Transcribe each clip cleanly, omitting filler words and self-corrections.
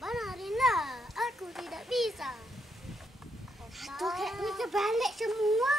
Abang Arina, aku tidak bisa. Tu kayaknya terbalik semua.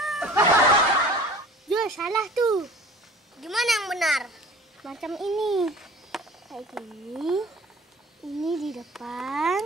Ya, salah tu. Gimana yang benar? Macam ini. Kayak gini. Ini di depan.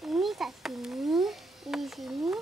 Ini kat sini. Ini sini.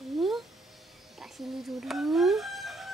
Ini kat sini dulu.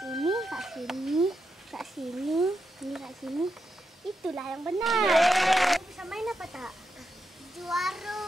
Ini kat sini. Kat sini. Ini kat sini. Itulah yang benar. Kamu bisa main apa tak? Juara.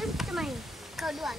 Jom kita main. Kau duluan.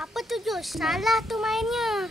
Apa tu Jus? Salah tu mainnya.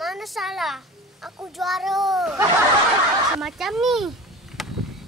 Mana salah? Aku juara. Semacam ni.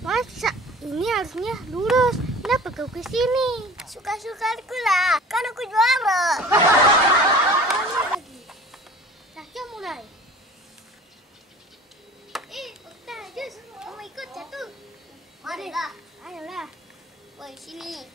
Masa ini harusnya lurus. Kenapa kau ke sini? Suka-suka aku lah. Kan aku juara. Dah, jom mulai. Okta, Jus. Kamu ikut satu. Mari lah. Ayolah. Woi, sini.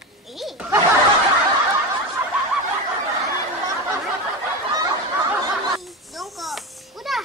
Jongkok. Udah.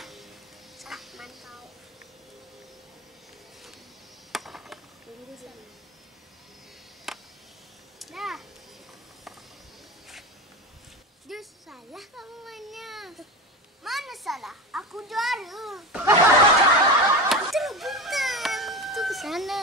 Saman kau. Dah. Jus, salah kamu mainnya. Mana salah? Aku juara. Itu bukan. Itu ke sana.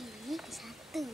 Ini ke satu.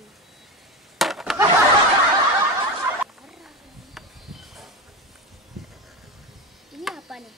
Ini apa nih?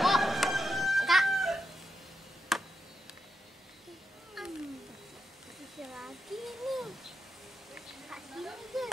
Oh, Kak. Bisa lagi nih. Kak sini je.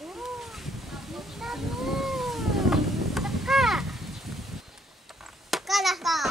Oh, bisa nih. Teka. Kalah kau.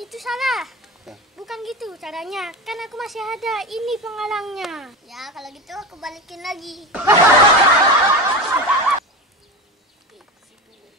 Itu salah. Bukan gitu caranya. Kan aku masih ada. Ini penghalangnya. Ya, kalau gitu aku balikin lagi.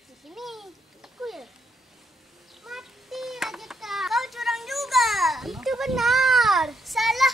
Di sini. Aku ya. Mati Raja Kak. Kau curang juga. Itu benar. Salah.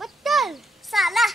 Betul. Salah.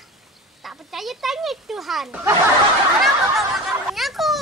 Tak percaya tanya Tuhan. Kenapa kau makan punyaku?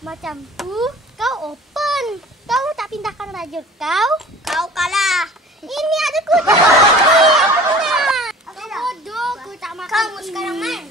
Macam tu kau open. Kau tak pindahkan raja kau. Kau kalah. Ini ada kuda lagi. Aku menang. Aku bodoh. Aku tak makan. Kamu sekarang main.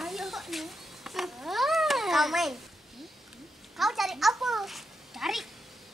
Ayo kok ni. Kau main. Kau cari apa? Cari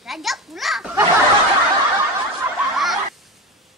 raja pula.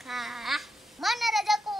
Kah? Mana rajaku?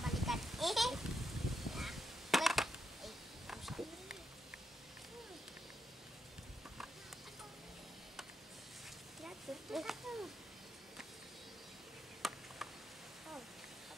Balikan.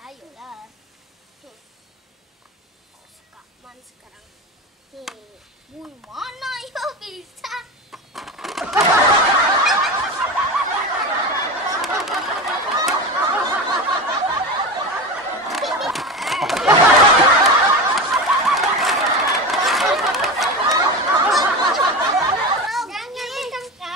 Ayolah. Kau suka man sekarang. Bui man.